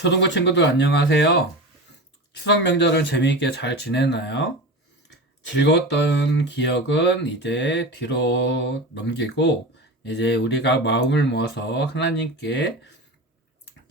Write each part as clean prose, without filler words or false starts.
초등부 친구들 안녕하세요. 추석 명절은 재미있게 잘 지냈나요? 즐거웠던 기억은 이제 뒤로 넘기고 이제 우리가 마음을 모아서 하나님께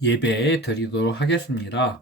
예배 드리도록 하겠습니다.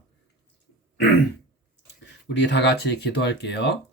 우리 다 같이 기도할게요.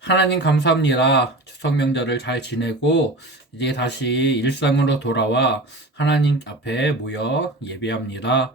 하나님 감사합니다. 추석 명절을 잘 지내고 이제 다시 일상으로 돌아와 하나님 앞에 모여 예배합니다.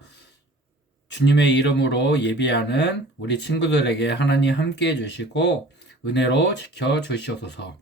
주님의 이름으로 예비하는 우리 친구들에게 하나님 함께 해주시고 은혜로 지켜주시옵소서.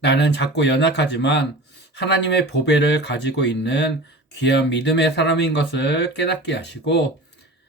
나는 작고 연약하지만 하나님의 보배를 가지고 있는 귀한 믿음의 사람인 것을 깨닫게 하시고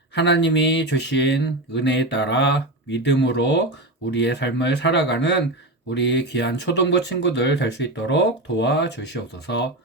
하나님이 주신 은혜에 따라 믿음으로 우리의 삶을 살아가는 우리 귀한 초등부 친구들 될 수 있도록 도와주시옵소서.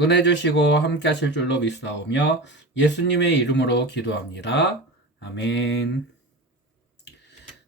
은혜 주시고 함께 하실 줄로 믿사오며 예수님의 이름으로 기도합니다. 아멘.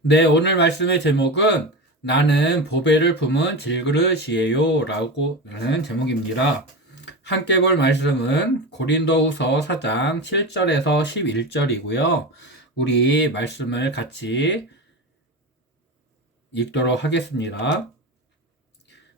네, 오늘 말씀의 제목은 나는 보배를 품은 질그릇이에요 라고 하는 제목입니다. 함께 볼 말씀은 고린도후서 4장 7절에서 11절이고요. 우리 말씀을 같이 읽도록 하겠습니다.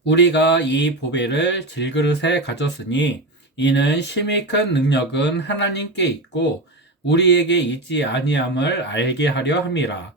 우리가 이 보배를 질그릇에 가졌으니 이는 심히 큰 능력은 하나님께 있고 우리에게 있지 아니함을 알게 하려 함이라.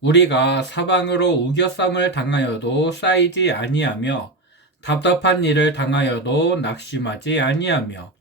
우리가 사방으로 우겨쌈을 당하여도 쌓이지 아니하며 답답한 일을 당하여도 낙심하지 아니하며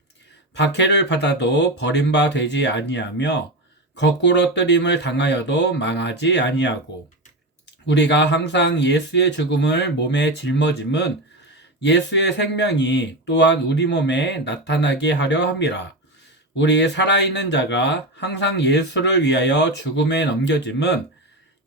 박해를 받아도 버림바 되지 아니하며 거꾸로 뜨림을 당하여도 망하지 아니하고 우리가 항상 예수의 죽음을 몸에 짊어짐은 예수의 생명이 또한 우리 몸에 나타나게 하려 함이라. 우리 살아있는 자가 항상 예수를 위하여 죽음에 넘겨짐은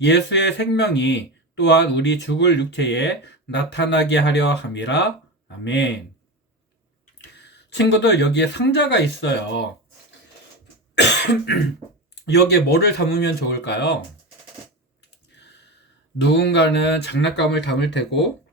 예수의 생명이 또한 우리 죽을 육체에 나타나게 하려 함이라. 아멘. 친구들, 여기에 상자가 있어요. 여기에 뭐를 담으면 좋을까요? 누군가는 장난감을 담을 테고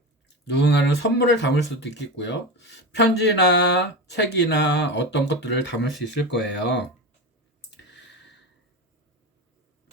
누군가는 선물을 담을 수도 있겠고요. 편지나 책이나 어떤 것들을 담을 수 있을 거예요.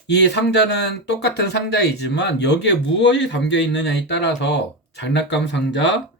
이 상자는 똑같은 상자이지만 여기에 무엇이 담겨 있느냐에 따라서 장난감 상자,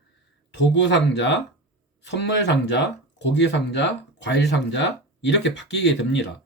도구 상자, 선물 상자, 고기 상자, 과일 상자 이렇게 바뀌게 됩니다.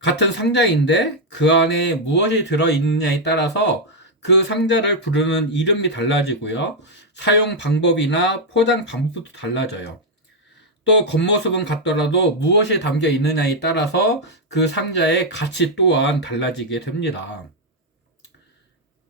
같은 상자인데 그 안에 무엇이 들어있느냐에 따라서 그 상자를 부르는 이름이 달라지고요. 사용 방법이나 포장 방법도 달라져요. 또 겉모습은 같더라도 무엇이 담겨 있느냐에 따라서 그 상자의 가치 또한 달라지게 됩니다.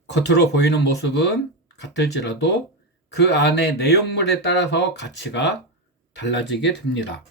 겉으로 보이는 모습은 같을지라도 그 안의 내용물에 따라서 가치가 달라지게 됩니다.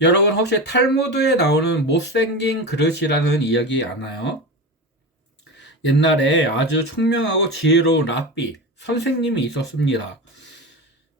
여러분 혹시 탈무드에 나오는 못생긴 그릇이라는 이야기 아나요? 옛날에 아주 총명하고 지혜로운 랍비 선생님이 있었습니다.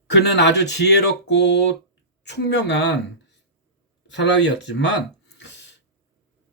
그는 아주 지혜롭고 총명한 사람이었지만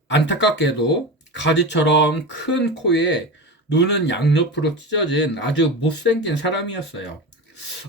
안타깝게도 가지처럼 큰 코에 눈은 양옆으로 찢어진 아주 못생긴 사람이었어요.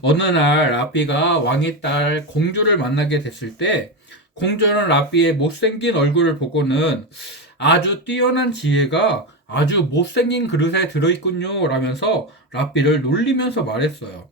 어느 날 랍비가 왕의 딸 공주를 만나게 됐을 때 공주는 랍비의 못생긴 얼굴을 보고는 아주 뛰어난 지혜가 아주 못생긴 그릇에 들어있군요 라면서 랍비를 놀리면서 말했어요.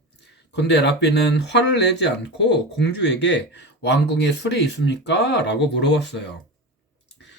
근데 랍비는 화를 내지 않고 공주에게 왕궁에 술이 있습니까? 라고 물어봤어요.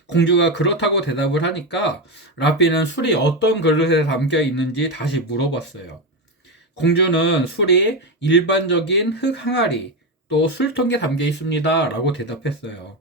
공주가 그렇다고 대답을 하니까 랍비는 술이 어떤 그릇에 담겨 있는지 다시 물어봤어요. 공주는 술이 일반적인 흙 항아리 또 술통에 담겨 있습니다 라고 대답했어요.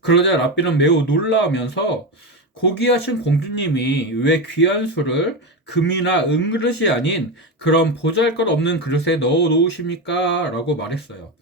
그러자 랍비는 매우 놀라우면서 고귀하신 공주님이 왜 귀한 술을 금이나 은그릇이 아닌 그런 보잘것없는 그릇에 넣어 놓으십니까? 라고 말했어요.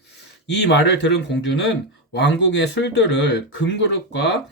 이 말을 들은 공주는 왕궁의 술들을 금그릇과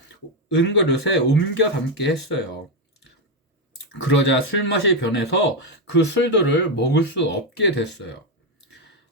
은그릇에 옮겨 담게 했어요. 그러자 술맛이 변해서 그 술들을 먹을 수 없게 됐어요.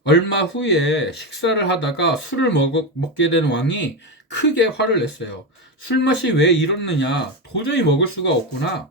얼마 후에 식사를 하다가 술을 먹게 된 왕이 크게 화를 냈어요. 술맛이 왜 이렇느냐? 도저히 먹을 수가 없구나.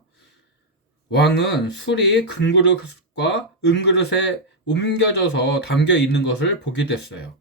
왕은 술이 금그릇과 은그릇에 옮겨져서 담겨 있는 것을 보게 됐어요.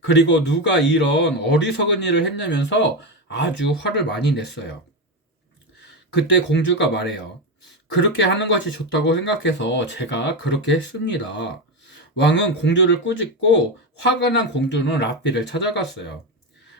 그리고 누가 이런 어리석은 일을 했냐면서 아주 화를 많이 냈어요. 그때 공주가 말해요. 그렇게 하는 것이 좋다고 생각해서 제가 그렇게 했습니다. 왕은 공주를 꾸짖고 화가 난 공주는 랍비를 찾아갔어요.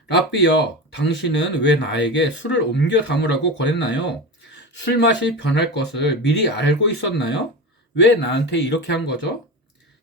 랍비여, 당신은 왜 나에게 술을 옮겨 담으라고 권했나요? 술 맛이 변할 것을 미리 알고 있었나요? 왜 나한테 이렇게 한 거죠?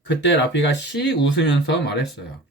그때 랍비가 씩 웃으면서 말했어요.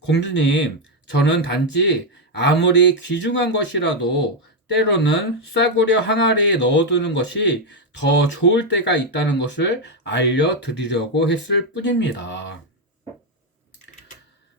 공주님, 저는 단지 아무리 귀중한 것이라도 때로는 싸구려 항아리에 넣어두는 것이 더 좋을 때가 있다는 것을 알려드리려고 했을 뿐입니다.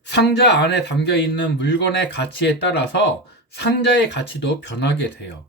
상자 안에 담겨 있는 물건의 가치에 따라서 상자의 가치도 변하게 돼요.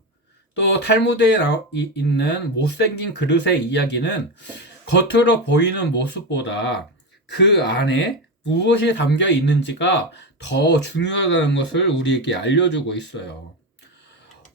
또 탈무드에 있는 못생긴 그릇의 이야기는 겉으로 보이는 모습보다 그 안에 무엇이 담겨 있는지가 더 중요하다는 것을 우리에게 알려주고 있어요.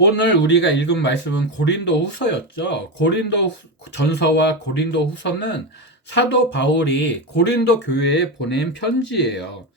오늘 우리가 읽은 말씀은 고린도 후서였죠. 고린도 전서와 고린도 후서는 사도 바울이 고린도 교회에 보낸 편지예요.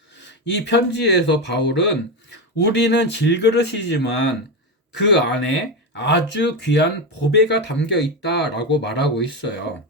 이 편지에서 바울은 우리는 질그릇이지만 그 안에 아주 귀한 보배가 담겨 있다라고 말하고 있어요.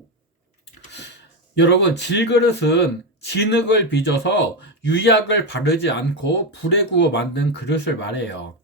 여러분, 질그릇은 진흙을 빚어서 유약을 바르지 않고 불에 구워 만든 그릇을 말해요.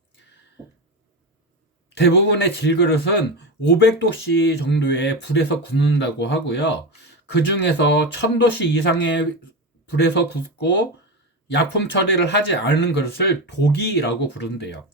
대부분의 질그릇은 500도씨 정도의 불에서 굽는다고 하고요. 그 중에서 1000도씨 이상의 불에서 굽고 약품 처리를 하지 않은 그릇을 도기라고 부른대요.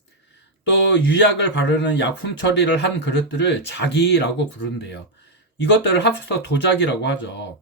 또 유약을 바르는 약품 처리를 한 그릇들을 자기라고 부른대요. 이것들을 합쳐서 도자기라고 하죠.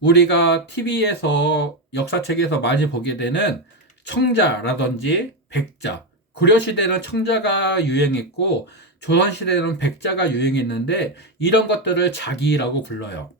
우리가 TV에서 역사책에서 많이 보게 되는 청자라든지 백자, 고려시대는 청자가 유행했고 조선시대는 백자가 유행했는데 이런 것들을 자기라고 불러요.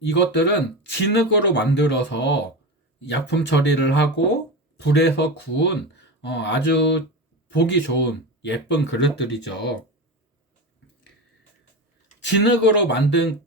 이것들은 진흙으로 만들어서 약품 처리를 하고 불에서 구운 아주 보기 좋은 예쁜 그릇들이죠. 진흙으로 만든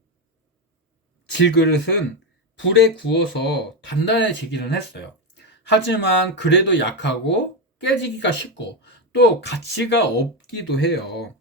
질그릇은 불에 구워서 단단해지기는 했어요. 하지만 그래도 약하고 깨지기가 쉽고 또 가치가 없기도 해요.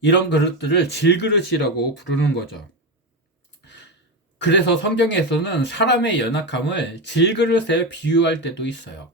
이런 그릇들을 질그릇이라고 부르는 거죠. 그래서 성경에서는 사람의 연약함을 질그릇에 비유할 때도 있어요.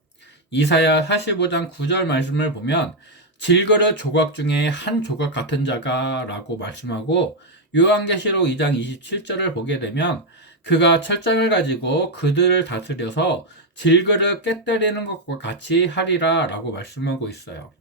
이사야 45장 9절 말씀을 보면 질그릇 조각 중에 한 조각 같은 자가 라고 말씀하고 요한계시록 2장 27절을 보게 되면 그가 철장을 가지고 그들을 다스려서 질그릇 깨뜨리는 것과 같이 하리라 라고 말씀하고 있어요.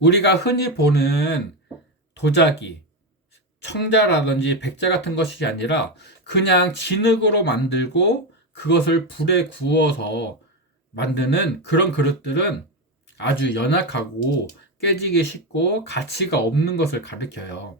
우리가 흔히 보는 도자기, 청자라든지 백자 같은 것이 아니라 그냥 진흙으로 만들고 그것을 불에 구워서 만드는 그런 그릇들은 아주 연약하고 깨지기 쉽고 가치가 없는 것을 가리켜요.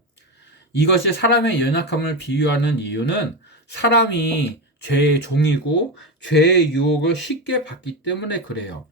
이것이 사람의 연약함을 비유하는 이유는 사람이 죄의 종이고 죄의 유혹을 쉽게 받기 때문에 그래요.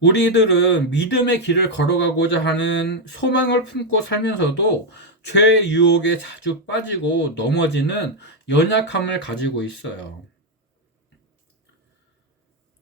우리들은 믿음의 길을 걸어가고자 하는 소망을 품고 살면서도 죄의 유혹에 자주 빠지고 넘어지는 연약함을 가지고 있어요.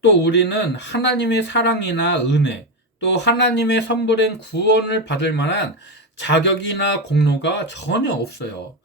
또 우리는 하나님의 사랑이나 은혜, 또 하나님의 선물인 구원을 받을 만한 자격이나 공로가 전혀 없어요.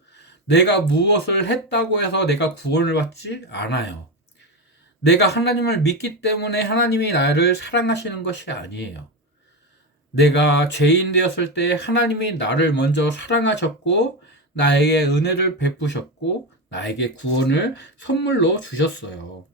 내가 무엇을 했다고 해서 내가 구원을 받지 않아요. 내가 하나님을 믿기 때문에 하나님이 나를 사랑하시는 것이 아니에요. 내가 죄인 되었을 때 하나님이 나를 먼저 사랑하셨고 나에게 은혜를 베푸셨고 나에게 구원을 선물로 주셨어요.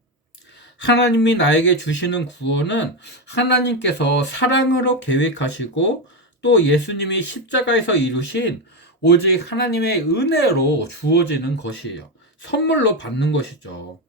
하나님이 나에게 주시는 구원은 하나님께서 사랑으로 계획하시고 또 예수님이 십자가에서 이루신 오직 하나님의 은혜로 주어지는 것이에요. 선물로 받는 것이죠.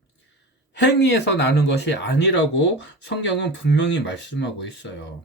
행위에서 나는 것이 아니라고 성경은 분명히 말씀하고 있어요.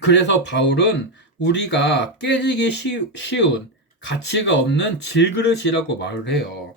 그래서 바울은 우리가 깨지기 쉬운 가치가 없는 질그릇이라고 말을 해요.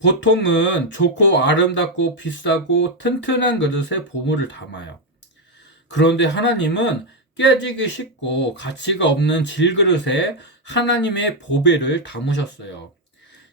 보통은 좋고 아름답고 비싸고 튼튼한 그릇에 보물을 담아요. 그런데 하나님은 깨지기 쉽고 가치가 없는 질그릇에 하나님의 보배를 담으셨어요.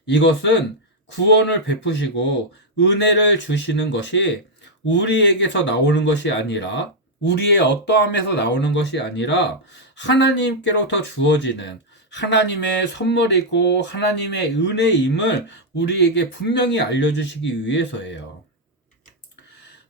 이것은 구원을 베푸시고 은혜를 주시는 것이 우리에게서 나오는 것이 아니라 우리의 어떠함에서 나오는 것이 아니라 하나님께로부터 주어지는 하나님의 선물이고 하나님의 은혜임을 우리에게 분명히 알려주시기 위해서예요.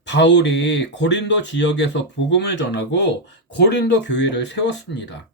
바울이 고린도 지역에서 복음을 전하고 고린도 교회를 세웠습니다.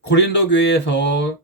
고린도 교회에서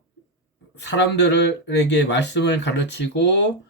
사람들에게 말씀을 가르치고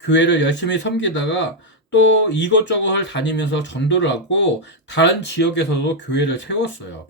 교회를 열심히 섬기다가 또 이곳저곳을 다니면서 전도를 하고 다른 지역에서도 교회를 세웠어요.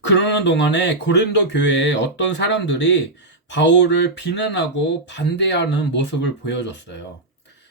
그러는 동안에 고린도 교회에 어떤 사람들이 바울을 비난하고 반대하는 모습을 보여줬어요.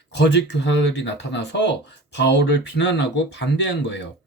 거짓 교사들이 나타나서 바울을 비난하고 반대한 거예요.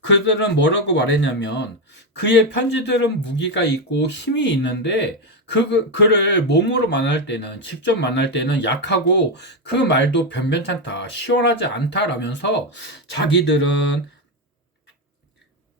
그들은 뭐라고 말했냐면 그의 편지들은 무기가 있고 힘이 있는데 그를 몸으로 만날 때는 직접 만날 때는 약하고 그 말도 변변찮다 시원하지 않다라면서 자기들은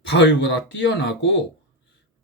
바울보다 뛰어나고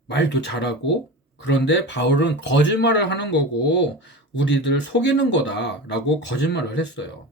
말도 잘하고 그런데 바울은 거짓말을 하는 거고 우리들을 속이는 거다라고 거짓말을 했어요.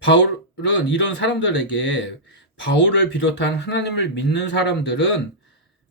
바울은 이런 사람들에게 바울을 비롯한 하나님을 믿는 사람들은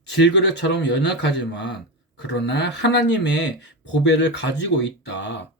질그릇처럼 연약하지만 그러나 하나님의 보배를 가지고 있다.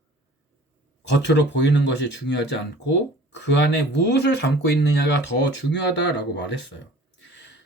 겉으로 보이는 것이 중요하지 않고 그 안에 무엇을 담고 있느냐가 더 중요하다라고 말했어요.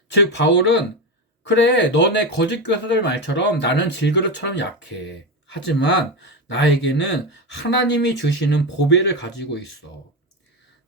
즉 바울은 그래 너네 거짓 교사들 말처럼 나는 질그릇처럼 약해. 하지만 나에게는 하나님이 주시는 보배를 가지고 있어.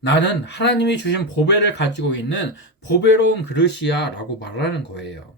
나는 하나님이 주신 보배를 가지고 있는 보배로운 그릇이야 라고 말하는 거예요.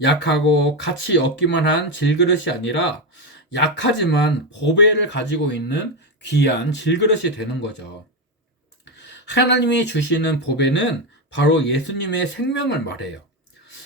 약하고 가치 없기만 한 질그릇이 아니라 약하지만 보배를 가지고 있는 귀한 질그릇이 되는 거죠. 하나님이 주시는 보배는 바로 예수님의 생명을 말해요.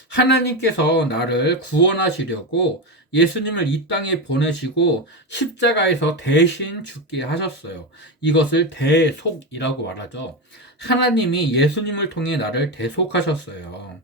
하나님께서 나를 구원하시려고 예수님을 이 땅에 보내시고 십자가에서 대신 죽게 하셨어요. 이것을 대속이라고 말하죠. 하나님이 예수님을 통해 나를 대속하셨어요.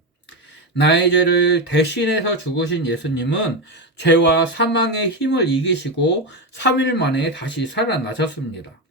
나의 죄를 대신해서 죽으신 예수님은 죄와 사망의 힘을 이기시고 3일 만에 다시 살아나셨습니다.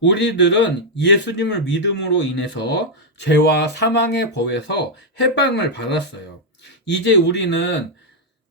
우리들은 예수님을 믿음으로 인해서 죄와 사망의 법에서 해방을 받았어요. 이제 우리는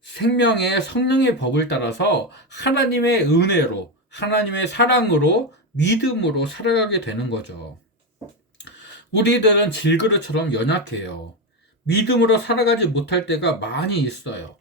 생명의 성령의 법을 따라서 하나님의 은혜로, 하나님의 사랑으로, 믿음으로 살아가게 되는 거죠. 우리들은 질그릇처럼 연약해요. 믿음으로 살아가지 못할 때가 많이 있어요.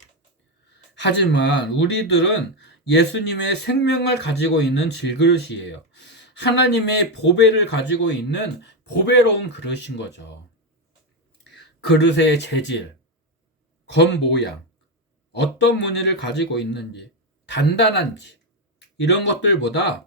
하지만 우리들은 예수님의 생명을 가지고 있는 질그릇이에요. 하나님의 보배를 가지고 있는 보배로운 그릇인 거죠. 그릇의 재질, 겉모양, 어떤 무늬를 가지고 있는지, 단단한지, 이런 것들보다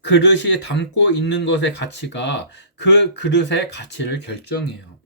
그릇이 담고 있는 것의 가치가 그 그릇의 가치를 결정해요.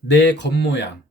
내 겉모양,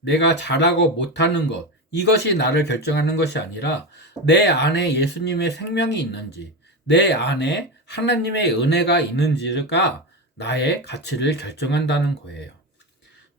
내가 잘하고 못하는 것, 이것이 나를 결정하는 것이 아니라 내 안에 예수님의 생명이 있는지, 내 안에 하나님의 은혜가 있는지가 나의 가치를 결정한다는 거예요.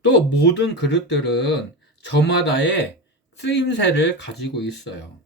또 모든 그릇들은 저마다의 쓰임새를 가지고 있어요.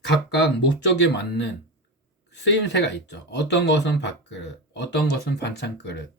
각각 목적에 맞는 쓰임새가 있죠. 어떤 것은 밥그릇, 어떤 것은 반찬그릇,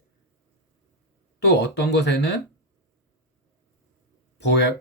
또 어떤 것에는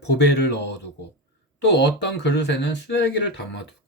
보배를 넣어두고 또 어떤 그릇에는 쓰레기를 담아두고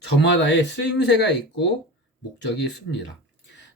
저마다의 쓰임새가 있고 목적이 있습니다.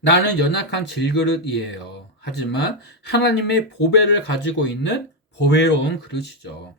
나는 연약한 질그릇이에요. 하지만 하나님의 보배를 가지고 있는 보배로운 그릇이죠.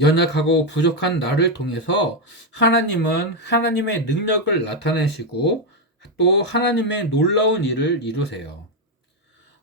연약하고 부족한 나를 통해서 하나님은 하나님의 능력을 나타내시고 또 하나님의 놀라운 일을 이루세요.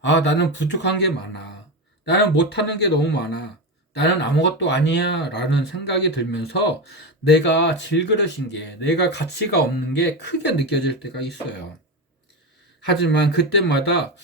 아, 나는 부족한 게 많아. 나는 못하는 게 너무 많아. 나는 아무것도 아니야. 라는 생각이 들면서 내가 질그릇인 게, 내가 가치가 없는 게 크게 느껴질 때가 있어요. 하지만 그때마다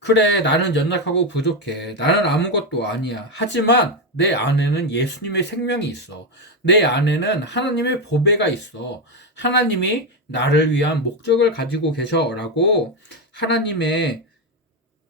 그래, 나는 연약하고 부족해. 나는 아무것도 아니야. 하지만 내 안에는 예수님의 생명이 있어. 내 안에는 하나님의 보배가 있어. 하나님이 나를 위한 목적을 가지고 계셔. 라고 하나님의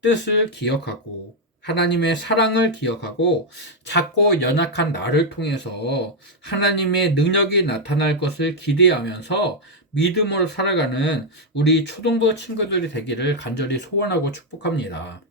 뜻을 기억하고 하나님의 사랑을 기억하고 작고 연약한 나를 통해서 하나님의 능력이 나타날 것을 기대하면서 믿음으로 살아가는 우리 초등부 친구들이 되기를 간절히 소원하고 축복합니다.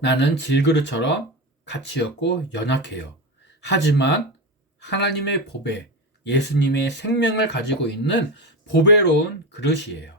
나는 질그릇처럼 가치없고 연약해요. 하지만 하나님의 보배, 예수님의 생명을 가지고 있는 보배로운 그릇이에요.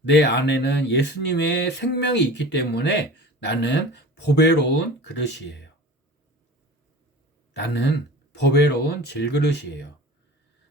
내 안에는 예수님의 생명이 있기 때문에 나는 보배로운 그릇이에요. 나는 보배로운 질그릇이에요.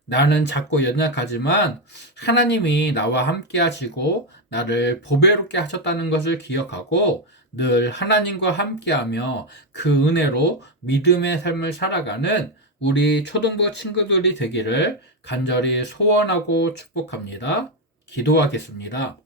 나는 작고 연약하지만 하나님이 나와 함께 하시고 나를 보배롭게 하셨다는 것을 기억하고 늘 하나님과 함께하며 그 은혜로 믿음의 삶을 살아가는 우리 초등부 친구들이 되기를 간절히 소원하고 축복합니다. 기도하겠습니다.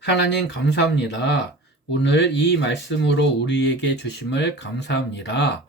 하나님 감사합니다. 오늘 이 말씀으로 우리에게 주심을 감사합니다.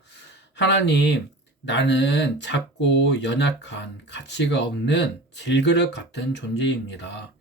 하나님, 나는 작고 연약한 가치가 없는 질그릇 같은 존재입니다.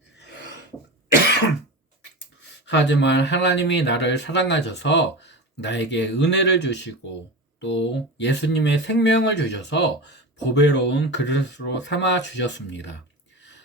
하지만 하나님이 나를 사랑하셔서 나에게 은혜를 주시고 또 예수님의 생명을 주셔서 보배로운 그릇으로 삼아 주셨습니다.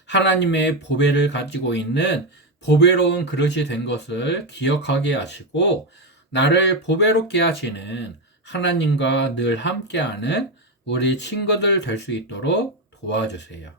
하나님의 보배를 가지고 있는 보배로운 그릇이 된 것을 기억하게 하시고 나를 보배롭게 하시는 하나님과 늘 함께하는 우리 친구들 될 수 있도록 도와주세요.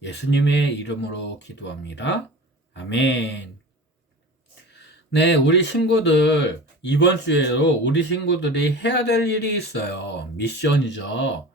예수님의 이름으로 기도합니다. 아멘. 네, 우리 친구들 이번 주에도 우리 친구들이 해야 될 일이 있어요. 미션이죠.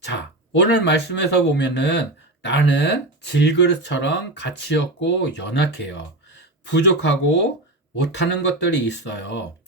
자, 오늘 말씀에서 보면은 나는 질그릇처럼 가치 없고 연약해요. 부족하고 못하는 것들이 있어요.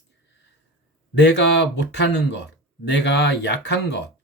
내가 못하는 것, 내가 약한 것,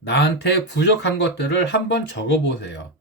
나한테 부족한 것들을 한번 적어보세요.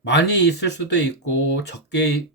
많이 있을 수도 있고 적게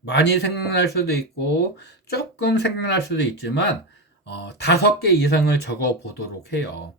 많이 생각날 수도 있고 조금 생각날 수도 있지만 5개 이상을 적어보도록 해요.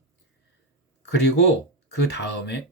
그리고 그 다음에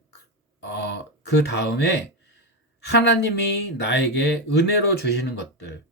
하나님이 나에게 은혜로 주시는 것들,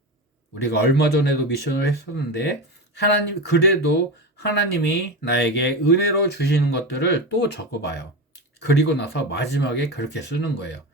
우리가 얼마 전에도 미션을 했었는데 그래도 하나님이 나에게 은혜로 주시는 것들을 또 적어봐요. 그리고 나서 마지막에 그렇게 쓰는 거예요.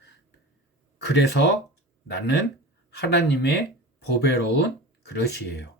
그래서 나는 하나님의 보배로운 그릇이에요.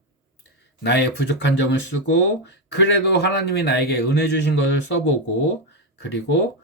나의 부족한 점을 쓰고 그래도 하나님이 나에게 은혜 주신 것을 써보고 그리고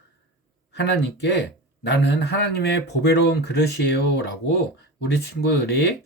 하나님께 나는 하나님의 보배로운 그릇이에요 라고 우리 친구들이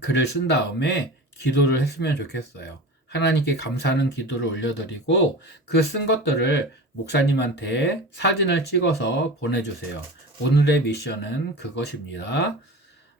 글을 쓴 다음에 기도를 했으면 좋겠어요. 하나님께 감사하는 기도를 올려드리고 그 쓴 것들을 목사님한테 사진을 찍어서 보내주세요. 오늘의 미션은 그것입니다.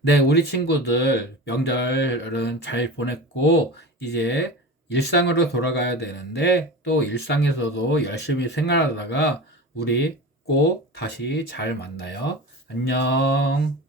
네, 우리 친구들 명절은 잘 보냈고 이제 일상으로 돌아가야 되는데 또 일상에서도 열심히 생활하다가 우리 꼭 다시 잘 만나요. 안녕.